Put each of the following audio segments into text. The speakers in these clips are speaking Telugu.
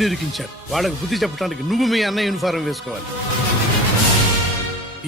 నిరికించారు. వాళ్ళకి బుద్ధి చెప్పడానికి నువ్వు మీ అన్న యూనిఫారం వేసుకోవాలి.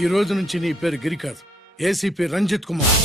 ఈ రోజు నుంచి నీ పేరు గిరి కాదు, ఏసీపీ రంజిత్ కుమార్.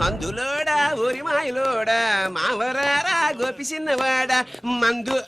మందులోడా ఊరి మాయలోడా మావరారా గోపి చిన్నవాడా మందు.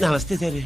నమస్తే సార్.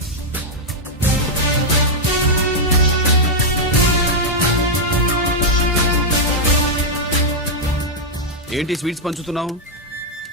ఏంటి స్వీట్స్ పంచుతున్నావు?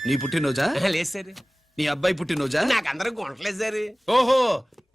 నీ పుట్టినరోజా? లేదు సార్. నీ అబ్బాయి పుట్టినరోజా? నాకు అందరూ గుంటలేదు సార్. ఓహో,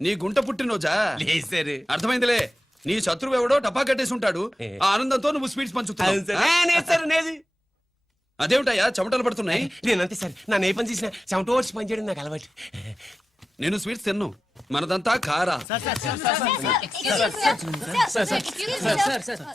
నీ గుంట పుట్టినరోజా? లేదు సార్. అర్థమైందిలే. నీ శత్రువు ఎవడో టపా కట్టేసి ఉంటాడు. ఆ ఆనందంతో నువ్వు స్వీట్స్ పంచుతున్నావు. అదేమిటయ్యా చెమటలు పడుతున్నాయి? నేనంతే సార్. నా ఏ పని చేసిన చెమటోడ్చి పని చేయడం నాకు అలవాటు. నేను స్వీట్స్ తిన్ను, మనదంతా కారా.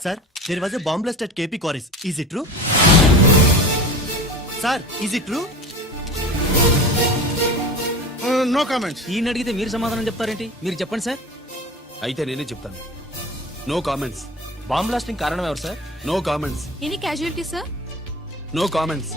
Sir, there was a bomb blast at KP Quarries. Is it true? Sir, is it true? No comments. ఈయన అడిగితే మీరు సమాధానం చెప్తారేంటి? మీరు చెప్పండి సార్. అయితే నేనే చెప్తాను. No comments. బాంబ్ బ్లాస్టింగ్ కారణం ఎవరు sir? No comments. Any casualty sir? No comments.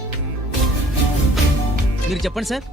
మీరు చెప్పండి సార్.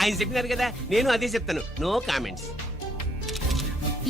ఆయన చెప్పినారు కదా, నేను అదే చెప్తాను. No comments.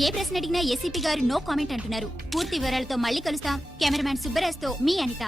ఏ ప్రశ్న అడిగినా ఏసీపీ గారు నో కామెంట్ అంటున్నారు. పూర్తి వివరాలతో మళ్ళీ కలుస్తాం. కెమెరామ్యాన్ సుబ్బరాజ్ తో మీ అనిత.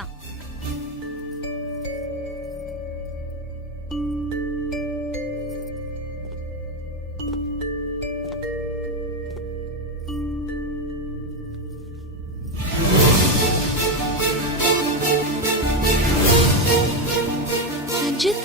రంజిత్,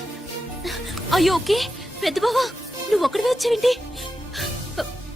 అయ్యో ఓకే. పెద్ద బావా, నువ్వు ఒక్కడివే వచ్చావేంటి?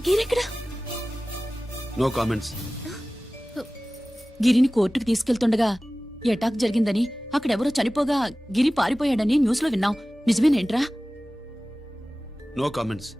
గిరెక్కడా? No comments. గిరిని కోర్టుకు తీసుకెళ్తుండగా అటాక్ జరిగిందని, అక్కడెవరో చనిపోగా గిరి పారిపోయాడని న్యూస్ లో విన్నాం. నిజమేనేంట్రా? No comments.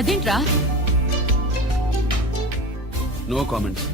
అదేంట్రా? No comments.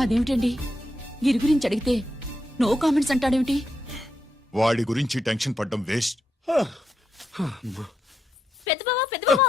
అదేమిటండి, గిరి గురించి అడిగితే నో కామెంట్స్ అంటాడేమిటి? వాడి గురించి టెన్షన్ పడ్డం వేస్ట్. పెద్ద బావా,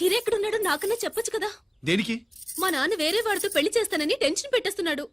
గిరి ఎక్కడున్నాడో నాకన్నా చెప్పొచ్చు కదా. దేనికి? మా నాన్న వేరే వాడితో పెళ్లి చేస్తానని టెన్షన్ పెట్టేస్తున్నాడు.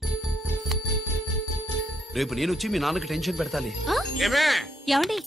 రేపు నేను వచ్చి మీ నాన్నకి టెన్షన్ పెడతాలి. ఏమండి?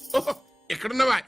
ఎక్కడున్నావా?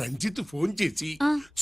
రంజిత్ ఫోన్ చేసి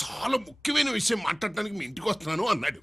చాలా ముఖ్యమైన విషయం మాట్లాడటానికి మీ ఇంటికి వస్తున్నాను అన్నాడు.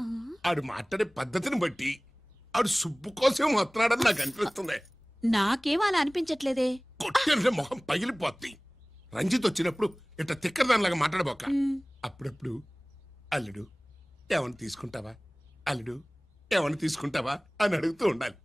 ఆడు మాట్లాడే పద్ధతిని బట్టి ఆడు సుబ్బు కోసం వస్తున్నాడని నాకు అనిపిస్తుంది. నాకేం అలా అనిపించట్లేదే. కొట్టిన మొహం పగిలిపోద్ది. రంజిత్ వచ్చినప్పుడు ఇట్లా తిక్కదానిలాగా మాట్లాడబోక. అప్పుడప్పుడు అల్లుడు ఏమన్నా తీసుకుంటావా, అల్లుడు ఏమన్నా తీసుకుంటావా అని అడుగుతూ ఉండాలి.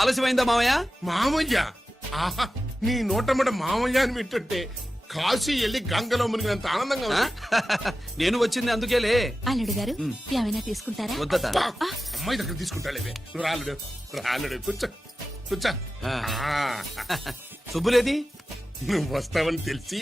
ఆలస్యమైందా మామయ్య? మామయ్య? ఆహా, నీ నోటమ్మట మామయ్య అని వింటుంటే కాశీ వెళ్ళి గంగలో మునిగినంత ఆనందంగా ఉంది. నేను వచ్చింది అందుకేలే. అల్లుడు గారు ఏమైనా తీసుకుంటారా? వద్దట. అమ్మాయి దగ్గర తీసుకుంటాలేవే. నువ్వు రాలుడు రాలుడు కూర్చో కూర్చో. సుబ్బులేది? నువ్వు వస్తావని తెలిసి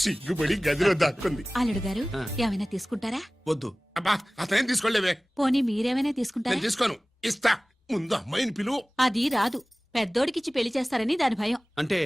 సిగ్గుపడి గదిలో దాక్కుంది. అల్లుడు గారు ఏమైనా తీసుకుంటారా? వద్దు. అబ్బా, అతనేం తీసుకోలేవే. పోనీ మీరేమైనా తీసుకుంటారా? నేను తీసుకోను, ఇస్తా. ముందు అమ్మాయిని పిలువు. అది రాదు. పెద్దోడికిచ్చి పెళ్లి చేస్తారని దాని భయం. అంటే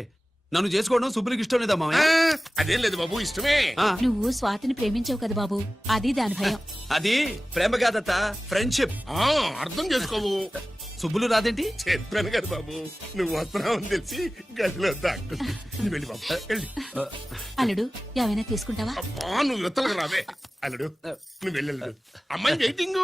నన్ను చేసుకోవడం సుబ్బులకి ఇష్టం లేదా మామయ్య? అదేం లేదు బాబు, ఇష్టమే. నువ్వు స్వాతిని ప్రేమించావు కదా బాబు, అది దాని భయం. అది ప్రేమ కాదత్త, ఫ్రెండ్షిప్. అర్థం చేసుకోవు. సుబ్బులు రాదేంటి? చెప్పాను కదా బాబు, నువ్వు వస్తున్నావని తెలిసి గదిలో దాక్కుంది. నువ్వు వెళ్ళి బాబు వెళ్ళి. అల్లుడు ఏమైనా తీసుకుంటావా? అబ్బా, నువ్వు యువతలకు రావే. అల్లుడు నువ్వు వెళ్ళి. అమ్మాయి వెయిటింగ్.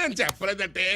నేను చెప్పలేదంటే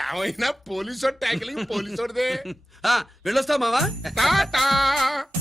ఏమైనా పోలీసు ట్యాకిలింగ్ పోలీసోడిదే. వెళ్ళొస్తా మావా.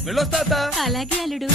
వెళ్ళొస్తా. అలాగే అల్లుడు.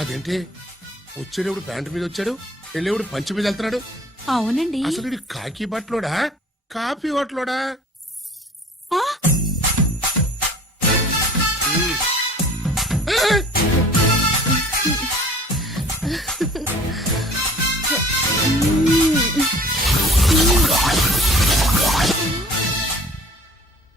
అదేంటి, వచ్చేటప్పుడు ప్యాంటు మీద వచ్చాడు, వెళ్ళేవాడు పంచి మీద వెళ్తున్నాడు. అవునండి. అసలు కాకి బట్టలోడా కాఫీ బట్టలోడా?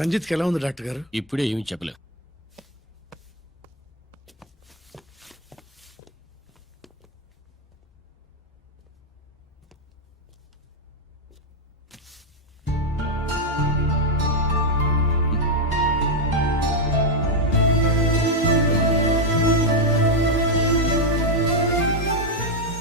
రంజిత్కి ఎలా ఉంది డాక్టర్ గారు? ఇప్పుడే ఏమి చెప్పలేదు.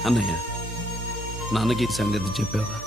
అన్నయ్య, నాన్నకి ఈ సంగతి చెప్పావా?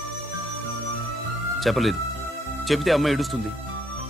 చెప్పలేదు. చెబితే అమ్మ ఏడుస్తుంది.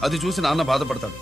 అది చూసి నాన్న బాధపడతాడు.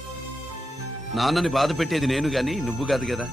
నాన్నని బాధ పెట్టేది నేను గాని నువ్వు కాదు కదా.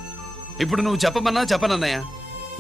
ఇప్పుడు నువ్వు చెప్పమన్నా చెప్పనన్నయ్య.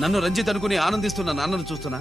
నన్ను రంజిత్ అనుకుని ఆనందిస్తున్న నాన్నను చూస్తున్నా.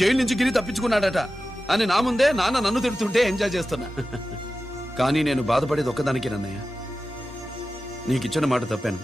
జైలు నుంచి గిరి తప్పించుకున్నాడట అని నా ముందే నాన్న నన్ను తిడుతుంటే ఎంజాయ్ చేస్తున్నా. కానీ నేను బాధపడేది ఒక్కదానికేనన్నయ్య. నీకిచ్చిన మాట తప్పాను.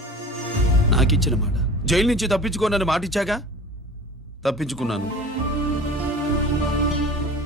నాకిచ్చిన మాట. జైలు నుంచి తప్పించుకోనని మాట ఇచ్చాగా, తప్పించుకున్నాను.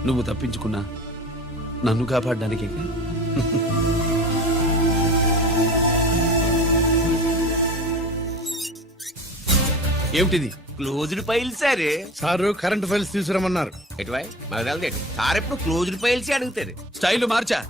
నువ్వు తప్పించుకున్నా నన్ను కాపాడడానికి. ఏమిటిది? Closed file sir. Sir current files తీసుకురమ్మన్నారు. ఎటువై మాకు తెలదేటి సార్ ఎప్పుడు క్లోజ్డ్ ఫైల్స్ అడుగుతారు. స్టైల్ మార్చా.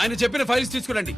ఆయన చెప్పిన ఫైల్స్ తీసుకురండి.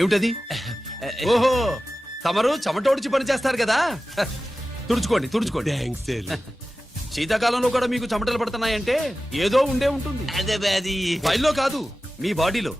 ఏమిటది? ఓహో, తమరు చెమటోడిచి పని చేస్తారు కదా. తుడుచుకోండి తుడుచుకోండి. శీతాకాలంలో కూడా మీకు చెమటలు పడుతున్నాయంటే ఏదో ఉండే ఉంటుంది. అదే అది ఫైల్లో కాదు, మీ బాడీలో.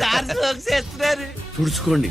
సార్ జోక్స్ చేస్తున్నారు. తుడుచుకోండి.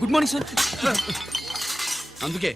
Good morning sir. అందుకే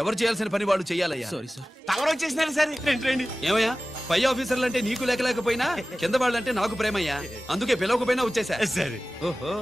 ఎవరు చేయాల్సిన పని వాళ్ళు చెయ్యాలయ్యా. Sorry sir. తమరు వచ్చేసినారు సార్. రండి రండి. ఏమయ్యా, పై ఆఫీసర్లు అంటే నీకు లేకపోయినా కింద వాళ్ళంటే నాకు ప్రేమయ్యా. అందుకే పిలవకపోయినా వచ్చేసా. సరే. ఓహో,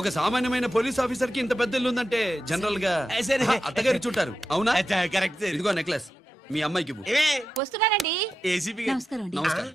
ఒక సామాన్యమైన పోలీస్ ఆఫీసర్ కి ఇంత పెద్ద ఇల్లు ఉందంటే జనరల్ గా సరే. అత్తగారు చుట్టారు. అవునా? Correct sir. ఇదిగో నెక్లెస్ మీ అమ్మాయికి ఇవ్వు. ఏమే వస్తున్నానండి. ఏసీపీ నమస్కారం అండి. నమస్కారం.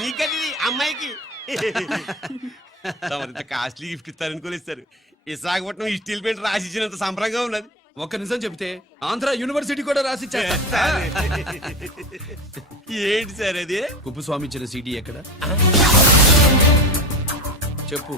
నీకది అమ్మాయికి తమరింత కాస్ట్లీ గిఫ్ట్ ఇస్తారనుకోలేదు సార్. విశాఖపట్నం ఈ స్టీల్ పెయింట్ రాసి ఇచ్చినంత సంబరంగా ఉన్నది. ఒక్క నిజం చెబితే ఆంధ్ర యూనివర్సిటీ కూడా రాసిచ్చా. ఏంటి సార్ అది? కుప్పస్వామి ఇచ్చిన సీడీ ఎక్కడ చెప్పు.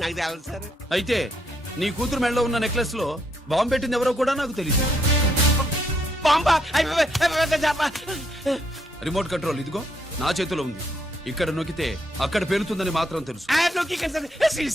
నాకు తెలదు సార్. అయితే నీ కూతురు మెడలో ఉన్న నెక్లెస్ లో బాంబు పెట్టింది ఎవరో కూడా నాకు తెలియదు. బాంబా రిమోట్ కంట్రోల్ ఇదిగో నా చేతిలో ఉంది. ఇక్కడ నొక్కితే అక్కడ పేలుతుందని మాత్రం తెలుసు. నువ్వు కిక్కండి సార్.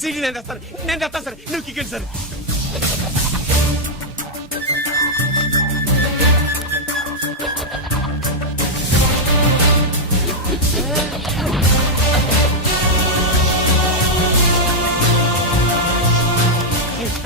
సీడీ నేను తెస్తాను. నేను తెస్తాను సార్. నువ్వు కిక్కండి సార్.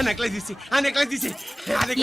నెక్లెస్ తీసి ఆ నెక్లెస్ తీసి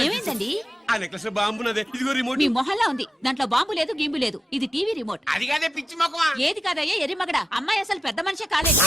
ఏమైందండి? ఆ నెక్లెస్ లో బాంబు ఉన్నదే. ఇదిగో రిమోట్. మీ మొహల్లా ఉంది. దాంట్లో బాంబు లేదు, గింబు లేదు. ఇది టీవీ రిమోట్. అది కాదే పిచ్చి మొక్కమా. ఏది కాదయ్యా ఎర్రిమగడా. అమ్మాయి అసలు పెద్ద మనిషే కాలేదు.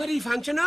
మరి ఈ ఫంక్షన్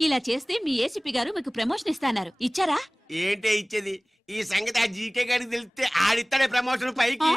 ఇలా చేస్తే మీ ఏసీపీ గారు మీకు ప్రమోషన్ ఇస్తాన్నారు. ఇచ్చారా? ఏంటే ఇచ్చేది? ఈ సంగతి ఆ జీకే గారికి తెలిస్తే ఆడిస్తాడే ప్రమోషన్ పైకి.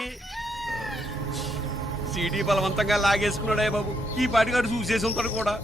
సీడీ బలవంతంగా లాగేసుకున్నాడే బాబు. ఈ పాటిగాడు చూసేసి ఉంటాడు కూడా.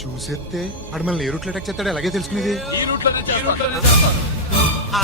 చూసేస్తే ఆడు మనల్ని ఏ రూట్లో అటాక్ చేస్తాడో ఎలాగే తెలుసుకునేది. ఈ రూట్లోనే చేస్తాను. ఆ?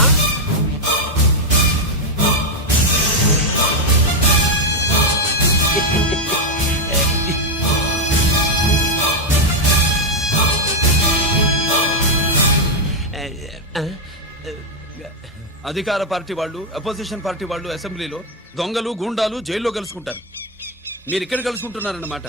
అధికార పార్టీ వాళ్ళు, అపోజిషన్ పార్టీ వాళ్ళు అసెంబ్లీలో, దొంగలు గూండాలు జైల్లో కలుసుకుంటారు. మీరు ఇక్కడ కలుసుకుంటున్నారన్నమాట.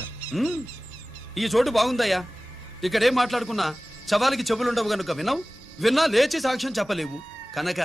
ఈ చోటు బాగుందయ్యా. ఇక్కడేం మాట్లాడుకున్నా శవాలకి చెవులుండవు గనుక విన్నా లేచి సాక్ష్యం చెప్పలేవు కనుక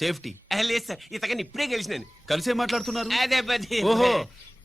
సేఫ్టీ. లేదు సార్, ఇతగాని ఇప్పుడే గెలిచినాను. కలిసే మాట్లాడుతున్నారు. అదే పది. ఓహో,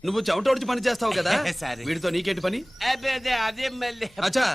నువ్వు చెమటోడిచి పని చేస్తావు కదా. సరే. వీడితో నీకేంటి పని? అదే మళ్ళీ. అచ్చా,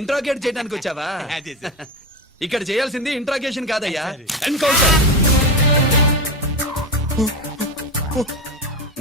ఇంట్రాగేట్ చేయడానికి వచ్చావా? అదే సార్. ఇక్కడ చేయాల్సింది ఇంట్రాగేషన్ కాదయ్యా, ఎన్కౌంటర్.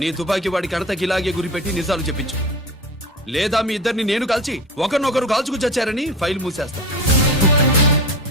నీ తుపాకీ వాడి కడతకి ఇలాగే గురిపెట్టి నిజాలు చెప్పించు. లేదా మీ ఇద్దరిని నేను కాల్చి ఒకరినొకరు కాల్చుకు చచ్చారని ఫైల్ మూసేస్తా.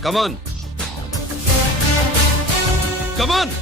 కమాన్ కమాన్.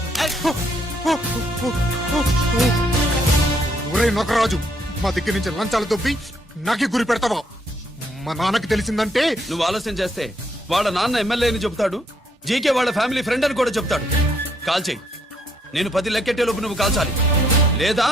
ఒరే నొకరాజు, మా దగ్గర నుంచి లంచాలు దొబ్బి నాకే గురి పెడతావా? మా నాన్నకి తెలిసిందంటే నువ్వు ఆలస్యం చేస్తే వాళ్ళ నాన్న ఎమ్మెల్యే అని చెబుతాడు, జీకే వాళ్ళ ఫ్యామిలీ ఫ్రెండ్ అని కూడా చెప్తాడు. కాల్ చేయి. నేను 10 లెక్కెట్టే లోపు నువ్వు కాల్చాలి, లేదా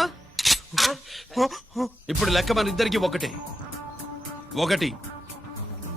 ఇప్పుడు లెక్క మన ఇద్దరికి ఒకటే. 1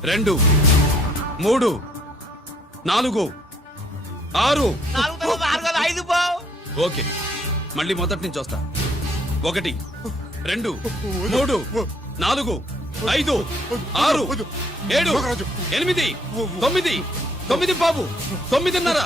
2 3 4 6. 5 పో. ఓకే, మళ్ళీ మొదటి నుంచి వస్తా. 1 2 3 4 5 6 7 8 9 9 బాబు 9:30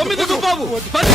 9 బాబు 10.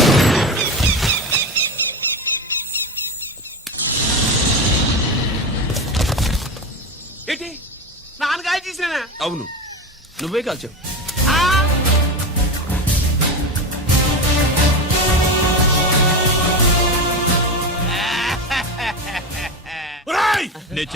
ఏంటి నాన్నగారు చేసినా? అవును, నువ్వే కాల్చావు.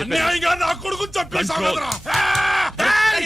అన్యాయంగా నా కొడుకు చంపేశావు కదరా?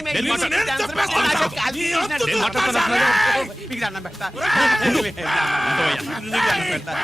నేను చంపేస్తాను. మీకు దండం పెడతా.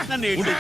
నన్ను ఏంటి?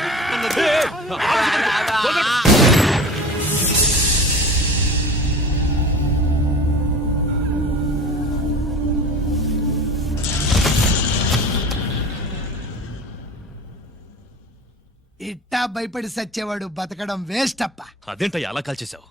ఇట్టా భయపడి సచ్చేవాడు బతకడం వేస్ట్ అప్ప. అదేంటయ్యా అలా కాల్చేశావు?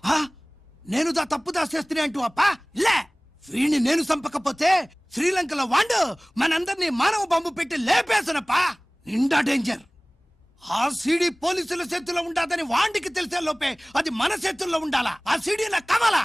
నేను తప్పు దాచేస్తున్నా అంటూ అప్ప లే. వీణ్ణి నేను చంపకపోతే శ్రీలంకలో వాండు మనందరినీ మానవ బాంబు పెట్టి లేపేసనప్ప. నిండా డేంజర్. ఆ సీడీ పోలీసుల చేతుల్లో ఉండాదని వాండికి తెలిసే లోపే అది మన చేతుల్లో ఉండాలా. ఆ సీడీ నాకు కావాలా.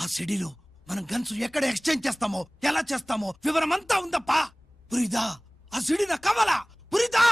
ఆ సీడీలో మనం గన్స్ ఎక్కడ ఎక్స్చేంజ్ చేస్తామో, ఎలా చేస్తామో వివరం అంతా ఉందప్ప. పురిదా, ఆ సీడీ నాకు కావాలా. పురిదా.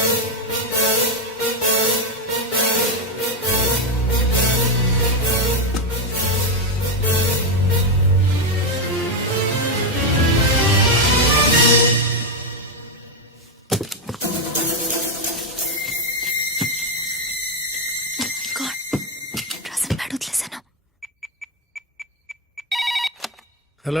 హలో,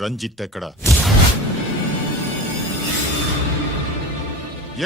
రంజిత్ ఎక్కడ?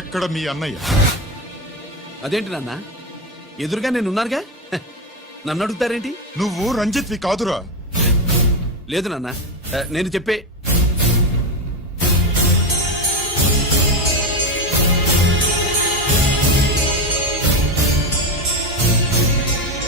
ఎక్కడ మీ అన్నయ్య? అదేంటి నాన్న, ఎదురుగా నేనున్నానుగా, నన్ను అడుగుతారేంటి? నువ్వు రంజిత్వి కాదురా. లేదు నాన్న, నేను చెప్పే.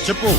చెప్పు,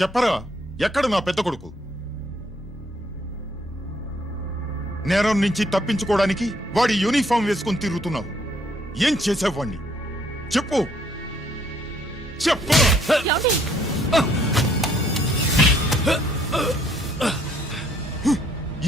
చెప్పరా. ఎక్కడ నా పెద్ద కొడుకు? నేరం నుంచి తప్పించుకోవడానికి వాడి యూనిఫామ్ వేసుకుని తిరుగుతున్నావు. ఏం చేసావు వాణ్ణి? చెప్పు, చెప్పు.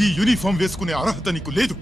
ఈ యూనిఫామ్ వేసుకునే అర్హత నీకు లేదు.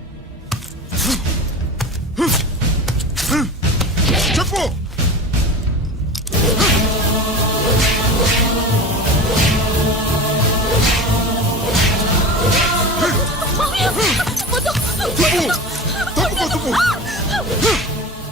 చెప్పు.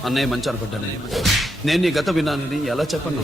అన్నయ్య మంచి అనుకుంటాను. నేను నీ గత విన్నానని ఎలా చెప్పను?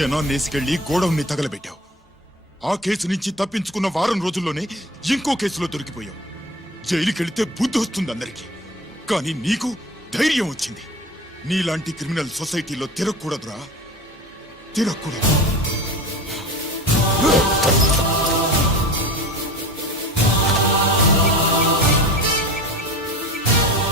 జనాన్నేసుకెళ్లి గోడౌన్ని తగలబెట్టావు. ఆ కేసు నుంచి తప్పించుకున్న వారం రోజుల్లోనే ఇంకో కేసులో దొరికిపోయావు. జైలుకెళ్తే బుద్ధి వస్తుంది అందరికీ, కానీ నీకు ధైర్యం వచ్చింది. నీలాంటి క్రిమినల్ సొసైటీలో తిరగకూడదురా, తిరగకూడదు.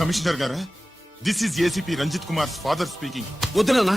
కమిషనర్ గారా, this is ACP Ranjith Kumar father speaking. వద్దు నాన్న,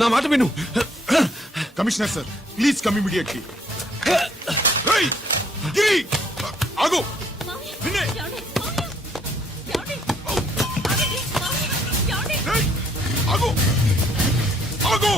నా మాట విను. Commissioner sir, please come immediately. Giri, ఆగు. నిన్నే. ఏయ్, ఆగు, ఆగు.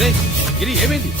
రేయ్, గిరి ఏమైంది?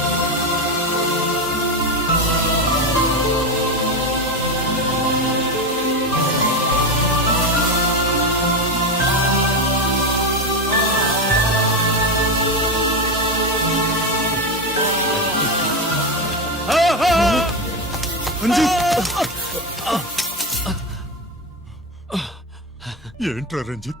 ఏంట్రా రంజిత్,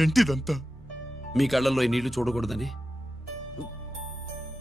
ఏంటిదంతా? మీ కళ్ళల్లో ఈ నీళ్లు చూడకూడదని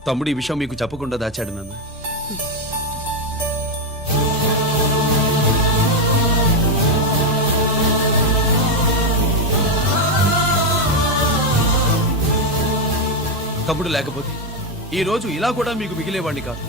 తమ్ముడు ఈ విషయం మీకు చెప్పకుండా దాచాడు నాన్న. తమ్ముడు లేకపోతే ఈ రోజు ఇలా కూడా మీకు మిగిలేవాడిని కాదు.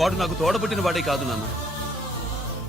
వాడు నాకు తోడబుట్టిన వాడే కాదు నాన్న,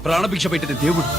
ప్రాణభిక్ష పెట్టిన దేవుడు.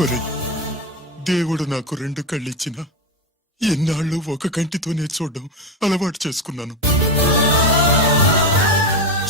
ఒరే, దేవుడు నాకు 2 కళ్ళిచ్చిన ఎన్నాళ్ళు ఒక కంటితోనే చూడడం అలవాటు చేసుకున్నాను.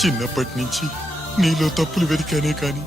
చిన్నప్పటి నుంచి నీలో తప్పులు వెతికానే కాని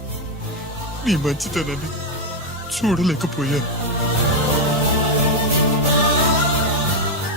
నీ మంచితనాన్ని చూడలేకపోయాను.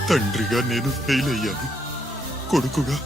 తండ్రిగా నేను ఫెయిల్ అయ్యాను, కొడుకుగా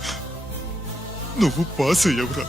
నువ్వు పాస్ అయ్యవురా.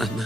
నాన్న,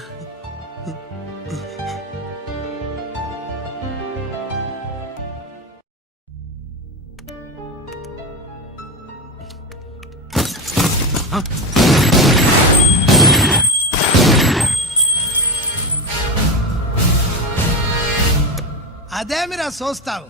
అదేమిరా చూస్తావు?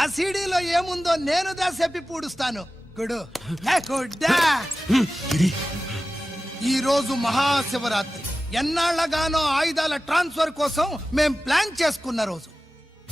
ఆ సీడీలో ఏముందో నేను చెప్పి పూడుస్తాను. గుడు ఏ గుడ్డా. ఈ రోజు మహాశివరాత్రి. ఎన్నాళ్లగానో ఆయుధాల ట్రాన్స్ఫర్ కోసం మేం ప్లాన్ చేసుకున్న రోజు.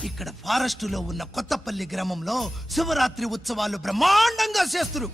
ఇక్కడ ఫారెస్ట్ లో ఉన్న కొత్తపల్లి గ్రామంలో శివరాత్రి ఉత్సవాలు బ్రహ్మాండంగా చేస్తున్నారు.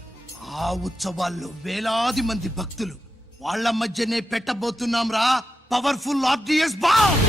ఆ ఉత్సవాల్లో వేలాది మంది భక్తులు. వాళ్ళ మధ్యనే పెట్టబోతున్నాం రా పవర్ఫుల్ ఆర్డిఎస్ బాంబ్.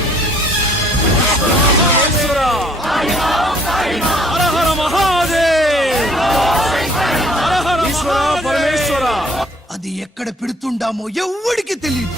అది ఎక్కడ పెడుతుండామో ఎవ్వడికి తెలియదు.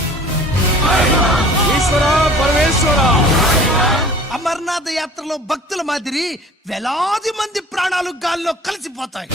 అమర్నాథ్ యాత్రలో భక్తుల మాదిరి వేలాది మంది ప్రాణాలు గాల్లో కలిసిపోతాయి.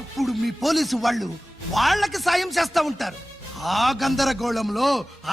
అప్పుడు మీ పోలీసు వాళ్ళు వాళ్ళకి సాయం చేస్తా ఉంటారు. ఆ గందరగోళంలో,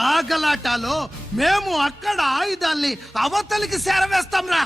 ఆ గలాటాలో మేము అక్కడ ఆయుధాల్ని అవతలికి చేరవేస్తాం రా.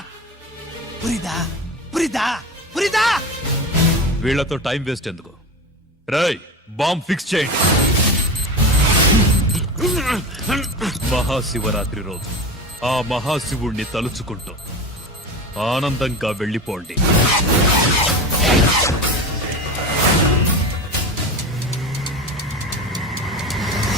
పురిదా పురిదా పురిదా. వీళ్లతో టైం వేస్ట్ ఎందుకు? రై, బాంబ్ ఫిక్స్ చేయండి. మహాశివరాత్రి రోజు ఆ మహాశివుణ్ణి తలుచుకుంటూ ఆనందంగా వెళ్ళిపోండి.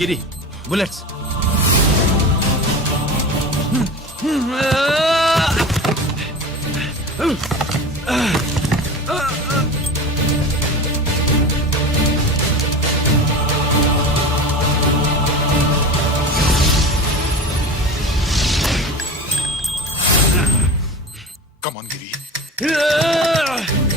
గిరి బుల్లెట్స్. కమాన్ గిరి.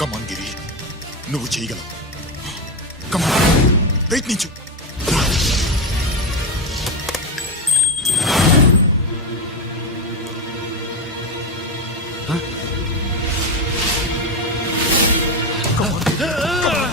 కమాన్ గిరి, నువ్వు చేయగలవు. కమాన్, ప్రయత్నించు.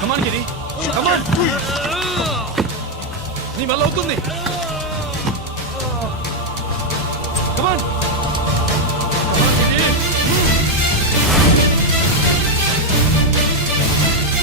కమాన్ గిరి, కమాన్. నీ వల్ల అవుతుంది. కమాన్.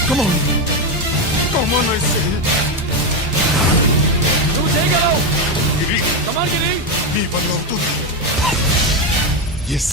కమాన్, కమాన్ ఐ సే. నువ్వు చేయగలవు. గిరి, కమాన్ గిరి. నీ వల్ల అవుతుంది. ఎస్.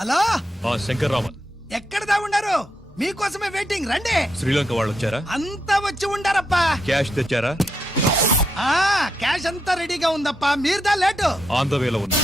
హలో, ఆ శంకర్ రామన్ ఎక్కడ దా ఉన్నారు? మీకోసమే వెయిటింగ్, రండి. శ్రీలంక వాళ్ళు వచ్చారా? అంతా వచ్చి ఉండారప్పా. క్యాష్ తెచ్చారా? ఆ క్యాష్ అంతా రెడీగా ఉందప్పా, మీరుదా లేటు. ఆన్ ద వేలో ఉంది.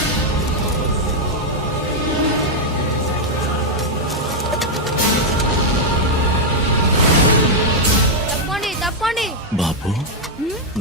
తప్పండి తప్పండి. బాబు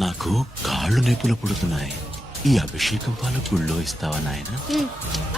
నాకు కాళ్ళు నొప్పులు పుడుతున్నాయి. ఈ అభిషేకం పాలు గుళ్ళో ఇస్తావా నాయన?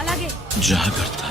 అలాగే. జాగ్రత్త.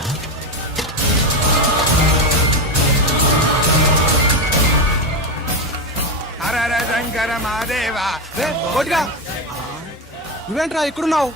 నువ్వేంట్రా ఇక్కడున్నావు?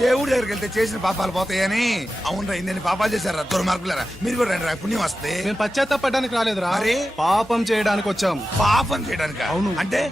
దేవుడి దగ్గరికి వెళ్తే చేసిన పాపాలు పోతాయని. అవునరా, ఇన్ని పాపాలు చేశారా దుర్మార్గులారా. మీరు కూడా రండి రా, పుణ్యం వస్తే. మేము పశ్చాత్తాపడడానికి రాలేదురా, మరి? పాపం చేయడానికి వచ్చాం. పాపం చేయడానికి? అవును. అంటే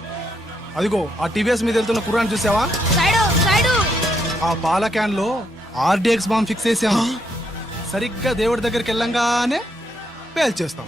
అదిగో ఆ టీవీఎస్ మీద వెళ్తున్న కుర్రాన్ని చూసావా? Side side. ఆ పాల క్యాన్ లో ఆర్డిఎక్స్ బాంబ్ ఫిక్స్ చేసాం. సరిగ్గా దేవుడి దగ్గరికి వెళ్ళంగానే పేల్చేస్తాం.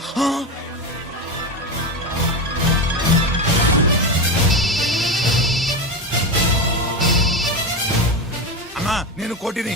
అమ్మా, నేను కోటిని.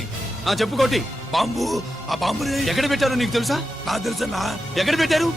చెప్పు కోటి. బాంబు, ఆ బాంబుని ఎక్కడ పెట్టారో నీకు తెలుసా? నాకు తెలుసన్నా. ఎక్కడ పెట్టారు?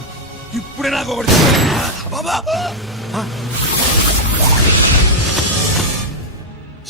ఇప్పుడే నాకు ఒకటి చెప్పారన్నా. బాబా,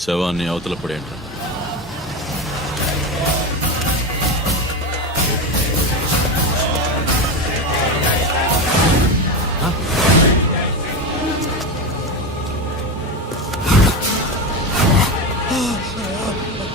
శవాన్ని అవతల పడేంట్రా.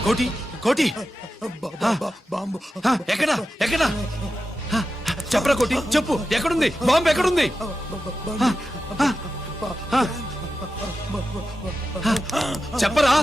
కోటి, కోటి. బాంబు ఎక్కడ ఎక్కడ? చెప్పరా కోటి, చెప్పు. ఎక్కడుంది బాంబు? ఎక్కడుంది? చెప్పరా.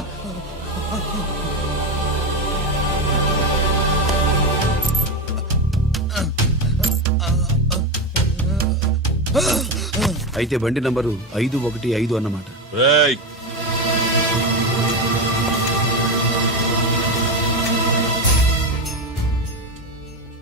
అయితే బండి నంబరు 515 అన్నమాట. రేయ్,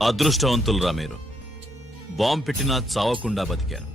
అదృష్టవంతులరా మీరు. బాంబు పెట్టినా చావకుండా బతికారు.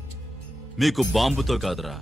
మీకు బాంబుతో కాదురా,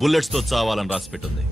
బుల్లెట్స్ తో చావాలని రాసి పెట్టింది.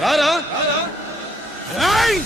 రారా ఏయ్!